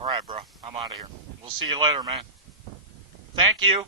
Alright, bro. I'm out of here. We'll see you later, man. Thank you.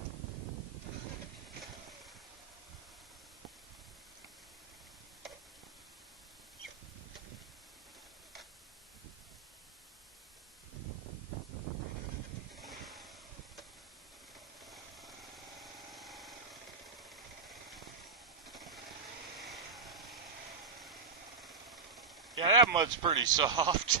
Yeah, that mud's pretty soft.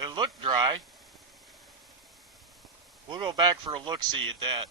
It looked dry. We'll go back for a look-see at that.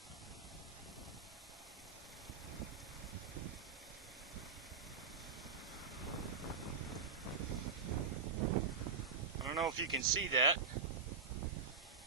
I don't know if you can see that.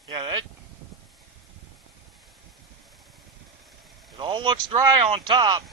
Yeah, it all looks dry on top,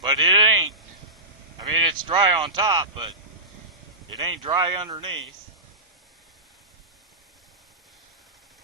but it ain't. I mean, it's dry on top, but it ain't dry underneath.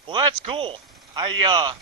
Well, that's cool. I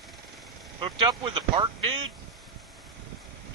hooked up with the park dude,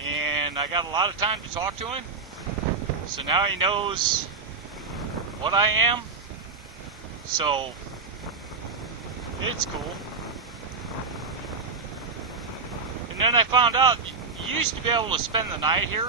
and I got a lot of time to talk to him. So now he knows what I am. So it's cool. And then I found out you used to be able to spend the night here,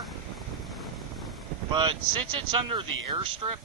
but since it's under the airstrip,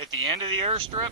at the end of the airstrip,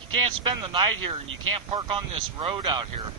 you can't spend the night here, and you can't park on this road out here.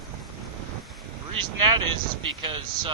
The reason that is because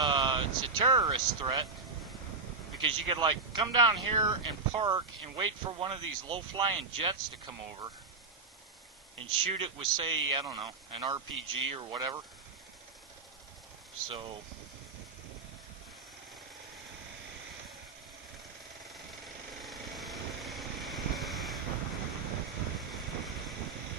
it's a terrorist threat, because you could like come down here and park and wait for one of these low-flying jets to come over and shoot it with, say, I don't know, an RPG or whatever. So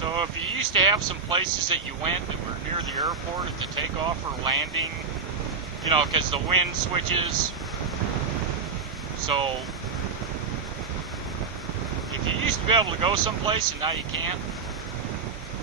So if you used to have some places that you went that were near the airport at the takeoff or landing, you know, because the wind switches. So if you used to be able to go someplace and now you can't,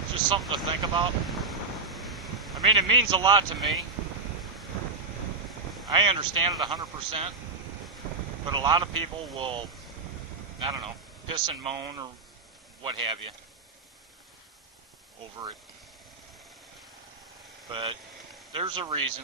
it's just something to think about. I mean, it means a lot to me. I understand it 100%, but a lot of people will, I don't know, piss and moan or what have you over it. But there's a reason.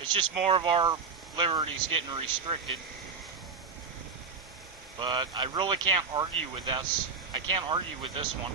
It's just more of our liberties getting restricted. But I really can't argue with this. I can't argue with this one.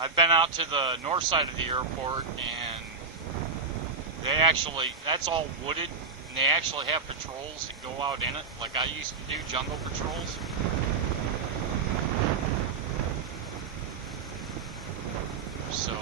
I've been out to the north side of the airport, and they actually, that's all wooded, and they actually have patrols that go out in it, like I used to do jungle patrols. So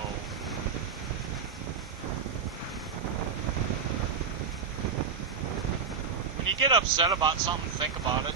when you get upset about something, think about it.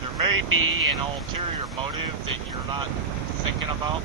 There may be an ulterior motive that you're not thinking about.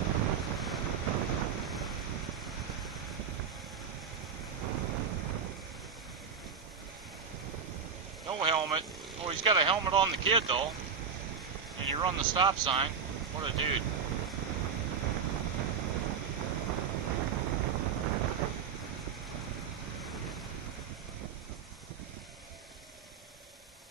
No helmet. Oh, he's got a helmet on the kid though. And you run the stop sign. What a dude.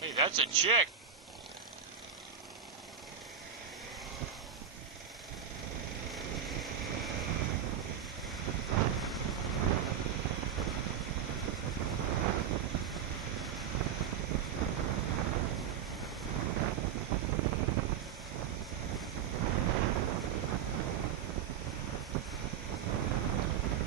Hey, that's a chick.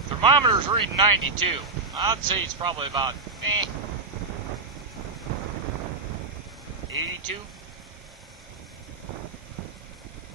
Thermometer's reading 92. I'd say it's probably about 82.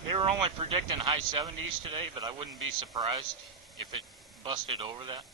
They were only predicting high 70s today, but I wouldn't be surprised if it busted over that.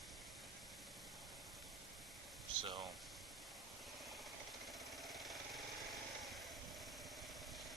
So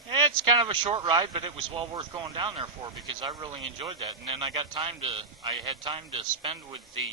It's kind of a short ride, but it was well worth going down there for because I really enjoyed that. And then I had time to spend with the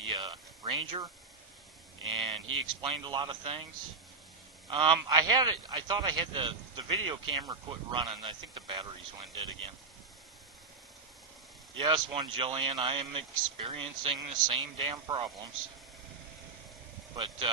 ranger, and he explained a lot of things. I thought I had the video camera quit running. I think the batteries went dead again. Yes, one Jillian, I am experiencing the same damn problems. But,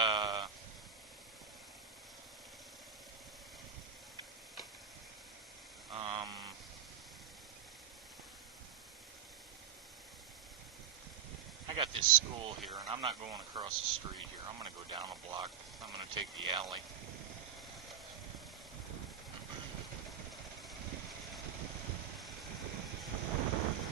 I got this school here, and I'm not going across the street here. I'm going to go down a block. I'm going to take the alley.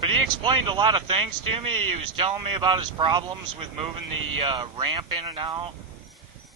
But he explained a lot of things to me. He was telling me about his problems with moving the ramp in and out.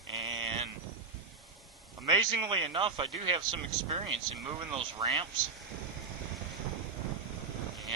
And amazingly enough, I do have some experience in moving those ramps.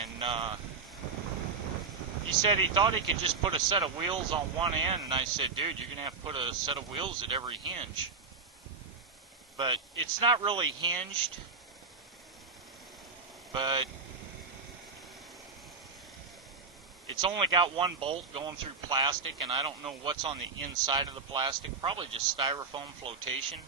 And he said he thought he could just put a set of wheels on one end. And I said, dude, you're going to have to put a set of wheels at every hinge. But it's not really hinged. But it's only got one bolt going through plastic, and I don't know what's on the inside of the plastic. Probably just styrofoam flotation.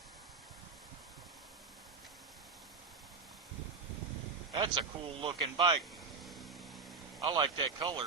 That's a cool looking bike. I like that color.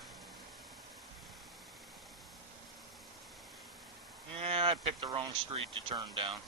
Yeah, I picked the wrong street to turn down.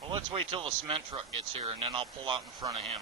Well, let's wait till the cement truck gets here, and then I'll pull out in front of him.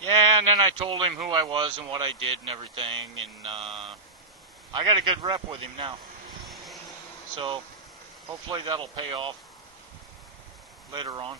Yeah, and then I told him who I was and what I did and everything, and I got a good rep with him now. So hopefully that'll pay off later on.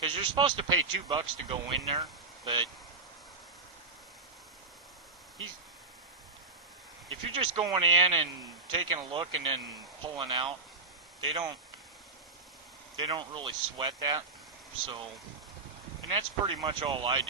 Because you're supposed to pay $2 to go in there, but if you're just going in and taking a look and then pulling out, they don't really sweat that. So, and that's pretty much all I do.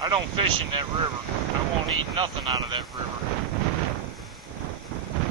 I don't fish in that river. I won't eat nothing out of that river.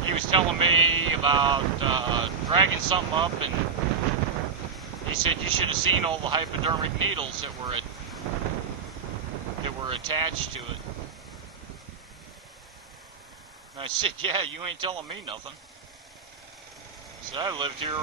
He was telling me about dragging something up, and he said you should have seen all the hypodermic needles that were attached to it. And I said, yeah, you ain't telling me nothing. I said, I lived here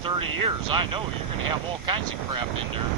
30 years. I know you're going to have all kinds of crap in there.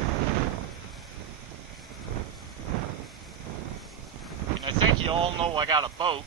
And I think you all know I got a boat.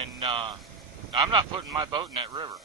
And I'm not putting my boat in that river.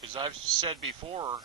Because I've said before,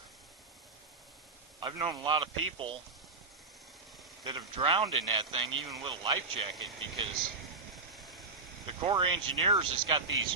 I've known a lot of people that have drowned in that thing, even with a life jacket, because the Corps of Engineers has got these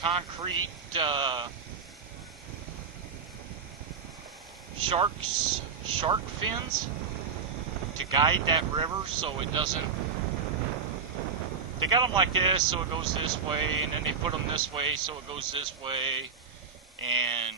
concrete shark fins to guide that river so it doesn't. They got them like this so it goes this way, and then they put them this way so it goes this way, and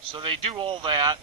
so they do all that,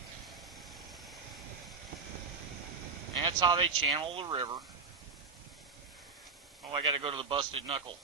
and that's how they channel the river. Oh, I gotta go to the Busted Knuckle.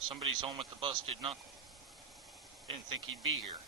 Somebody's home at the Busted Knuckle. Didn't think he'd be here.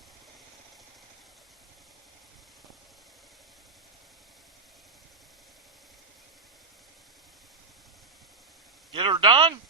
Get her done?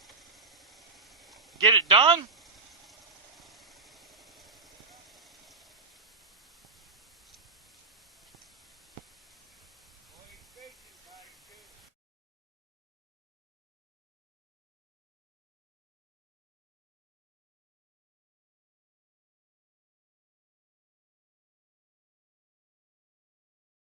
Get it done?